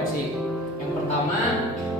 fungsi. Yang pertama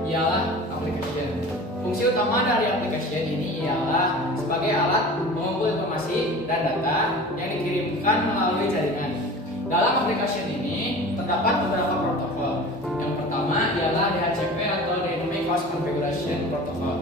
ialah application. Fungsi utama dari application ini ialah sebagai alat mengumpul informasi dan data yang dikirimkan melalui jaringan. Dalam aplikasi ini terdapat beberapa protokol. Yang pertama ialah DHCP atau Dynamic Host Configuration Protocol.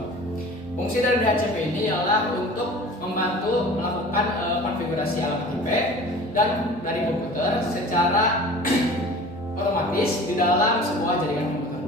Fungsi dari DHCP ini ialah untuk membantu melakukan konfigurasi alamat IP dan dari komputer secara otomatis di dalam sebuah jaringan komputer.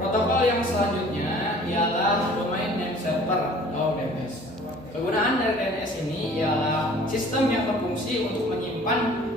Protokol yang selanjutnya ialah Domain Name Server atau DNS. Kegunaan dari DNS ini ialah sistem yang berfungsi untuk menyimpan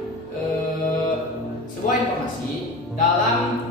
sebuah informasi dalam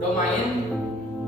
domain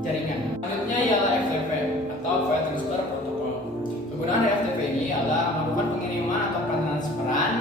jaringan. Selanjutnya ialah FTP atau File Transfer Protocol. Kegunaan dari FTP ini adalah melakukan pengiriman atau transferan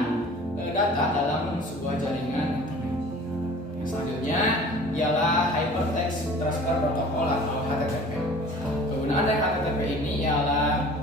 data dalam sebuah jaringan internet. Yang selanjutnya ialah Hypertext Transfer Protocol atau HTTP. Kegunaan dari HTTP ini ialah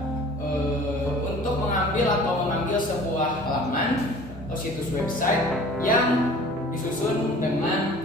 untuk mengambil atau memanggil sebuah halaman atau situs website yang disusun dengan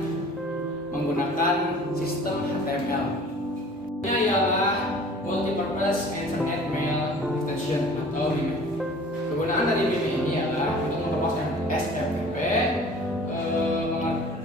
menggunakan sistem HTML. Ini ialah Multipurpose Internet Mail Extension atau MIME. Kegunaan dari MIME ini ialah untuk memperluas SFTP,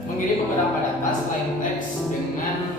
mengirim beberapa data selain teks dengan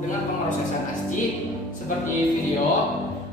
pemrosesan ASCII seperti video,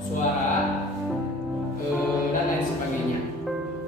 suara, dan lain sebagainya.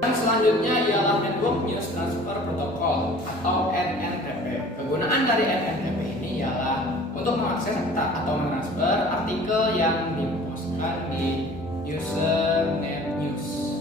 Dan selanjutnya ialah Network News Transfer Protocol atau NNTP. Kegunaan dari NNTP ini ialah untuk mengakses atau mentransfer artikel yang dipostkan di Usenet News.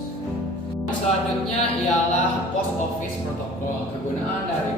Selanjutnya ialah Post Office Protocol. Kegunaan dari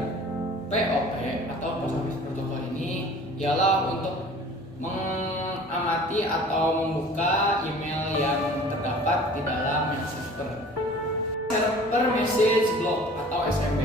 POP atau Post Office Protocol ini ialah untuk mengamati atau membuka email yang terdapat di dalam mail server. Server Message Block atau SMB.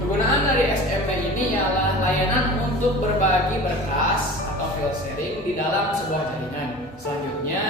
Kegunaan dari SMB ini ialah layanan untuk berbagi berkas atau file sharing di dalam sebuah jaringan. Selanjutnya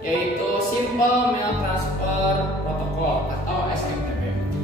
yaitu Simple Mail Transfer Protocol atau SMTP.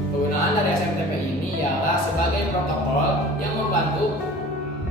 Kegunaan dari SMTP ini ialah sebagai protokol yang membantu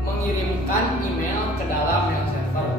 mengirimkan email ke dalam mail server.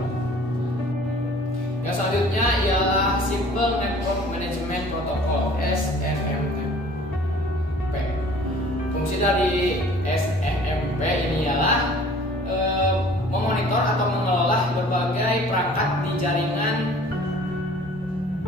Yang selanjutnya ialah Simple Network Management Protocol (SNMP). Fungsi dari SNMP ini ialah memonitor atau mengelola berbagai perangkat di jaringan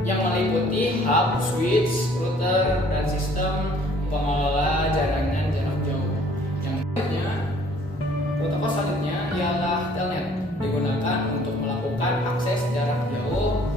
yang meliputi hub, switch, router, dan sistem pengelola jaringan jarak jauh. Yang selanjutnya, protokol selanjutnya ialah Telnet, digunakan untuk melakukan akses jarak jauh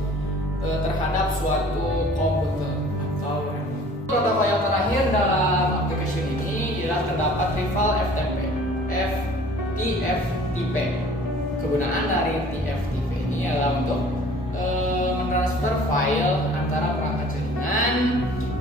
terhadap suatu komputer atau remote. Protokol yang terakhir dalam aplikasi ini ialah terdapat Rival FTP, TFTP. Kegunaan dari TFTP ini adalah untuk mentransfer file antara perangkat jaringan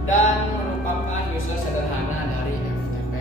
dan merupakan user sederhana dari FTP.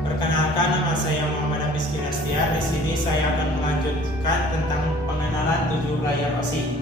Perkenalkan, nama saya Muhammad Hafiz Kinastia. Di sini saya akan melanjutkan tentang pengenalan 7 layar OSI.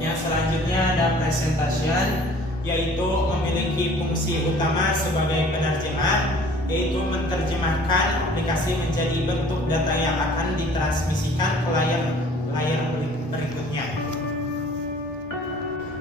Yang selanjutnya ada presentation, yaitu memiliki fungsi utama sebagai penerjemah, yaitu menerjemahkan aplikasi menjadi bentuk data yang akan ditransmisikan ke layar berikutnya.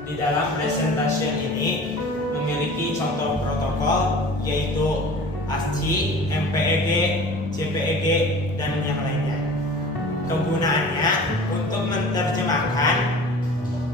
Di dalam presentation ini memiliki contoh protokol, yaitu ASCII, MPEG, JPEG, dan yang lainnya. Kegunaannya untuk menerjemahkan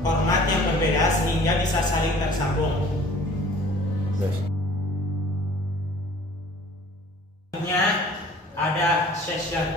format yang berbeda sehingga bisa saling tersambung. Ada session,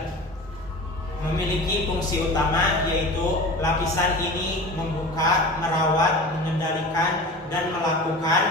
memiliki fungsi utama yaitu lapisan ini membuka, merawat, mengendalikan, dan melakukan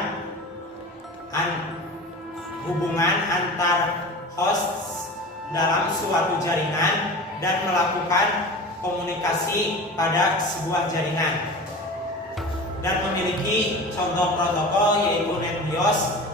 hubungan antar host dalam suatu jaringan dan melakukan komunikasi pada sebuah jaringan. Dan memiliki contoh protokol yaitu NetBIOS.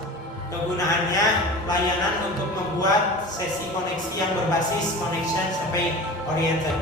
Kegunaannya layanan untuk membuat sesi koneksi yang berbasis connection survey oriented.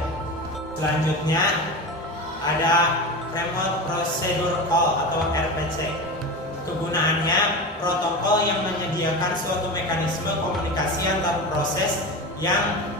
Selanjutnya ada Remote Procedure Call atau RPC. Kegunaannya, protokol yang menyediakan suatu mekanisme komunikasi antar proses yang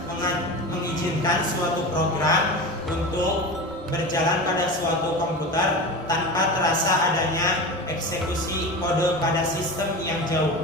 mengizinkan suatu program untuk berjalan pada suatu komputer tanpa terasa adanya eksekusi kode pada sistem yang jauh.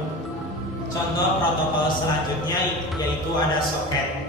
Contoh protokol selanjutnya yaitu ada soket.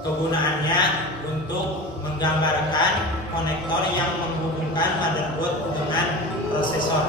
Kegunaannya untuk menggambarkan konektor yang menghubungkan motherboard dengan prosesor.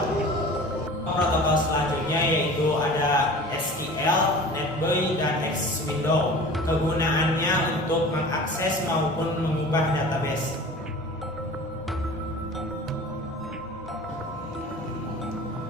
Protokol selanjutnya yaitu ada SQL, NetBEUS, dan X-Window. Kegunaannya untuk mengakses maupun mengubah database.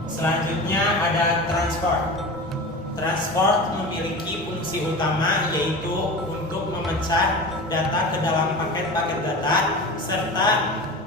Selanjutnya ada transport. Transport memiliki fungsi utama yaitu untuk memecah data ke dalam paket-paket data serta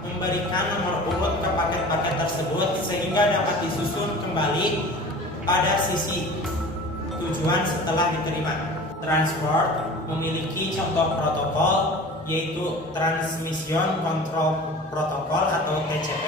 memberikan nomor urut ke paket-paket tersebut sehingga dapat disusun kembali pada sisi tujuan setelah diterima. Transport memiliki contoh protokol yaitu Transmission Control Protocol atau TCP.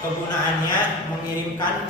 Kegunaannya mengirimkan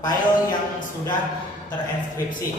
file yang sudah terenkripsi.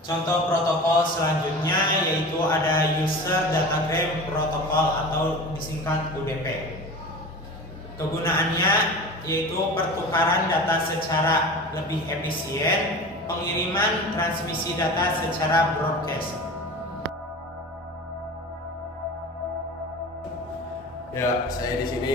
Contoh protokol selanjutnya yaitu ada User Datagram Protocol atau disingkat UDP. Kegunaannya yaitu pertukaran data secara lebih efisien, pengiriman transmisi data secara broadcast. Ya, saya di sini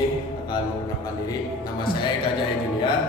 akan mengenalkan diri. Nama saya Gajah Junior.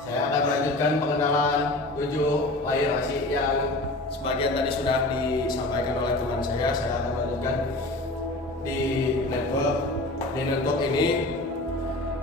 Saya akan melanjutkan pengenalan 7 layer ASIC yang sebagian tadi sudah disampaikan oleh teman saya. Saya akan melanjutkan di network. Di network ini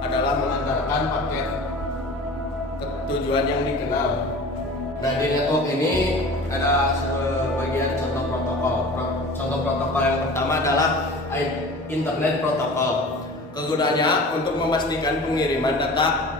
adalah mengantarkan paket ke tujuan yang dikenal. Nah, di network ini ada sebagian contoh protokol. Contoh protokol yang pertama adalah Internet Protocol. Kegunaannya untuk memastikan pengiriman data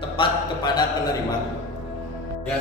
tepat kepada penerima. Ya,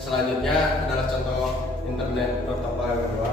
selanjutnya adalah contoh Internet Protocol yang kedua,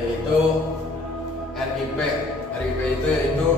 yaitu RIP. RIP itu yaitu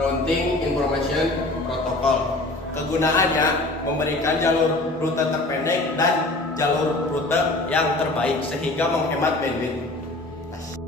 Routing Information Protocol. Kegunaannya memberikan jalur rute terpendek dan jalur rute yang terbaik sehingga menghemat bandwidth.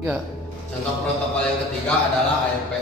Ya. Contoh protokol yang ketiga adalah ARP.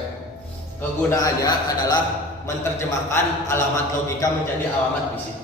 Kegunaannya adalah menerjemahkan alamat logika menjadi alamat fisik.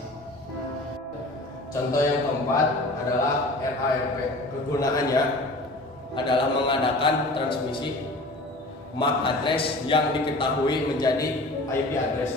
Contoh yang keempat adalah RARP. Kegunaannya adalah mengadakan transmisi MAC address yang diketahui menjadi IP address.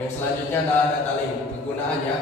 Yang selanjutnya adalah data link. Kegunaannya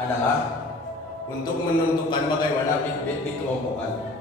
adalah untuk menentukan bagaimana bit-bit dikelompokkan.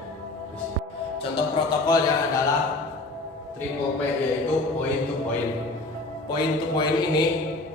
Contoh protokolnya adalah triple P, yaitu point to point. Point to point ini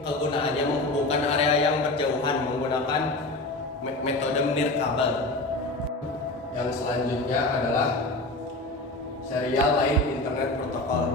kegunaannya menghubungkan area yang berjauhan menggunakan metode nirkabel. Yang selanjutnya adalah Serial Line Internet Protocol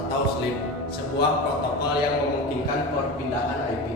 atau SLIP, sebuah protokol yang memungkinkan perpindahan IP.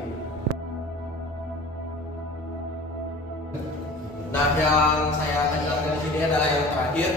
Nah, yang saya akan jelaskan di sini adalah yang terakhir,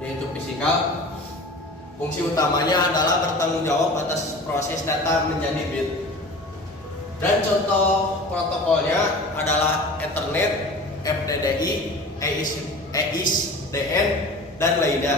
yaitu fisikal. Fungsi utamanya adalah bertanggung jawab atas proses data menjadi bit. Dan contoh protokolnya adalah Ethernet, FDDI, EIS-DN, dan lainnya.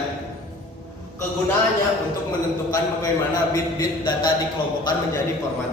Kegunaannya untuk menentukan bagaimana bit-bit data dikelompokkan menjadi format.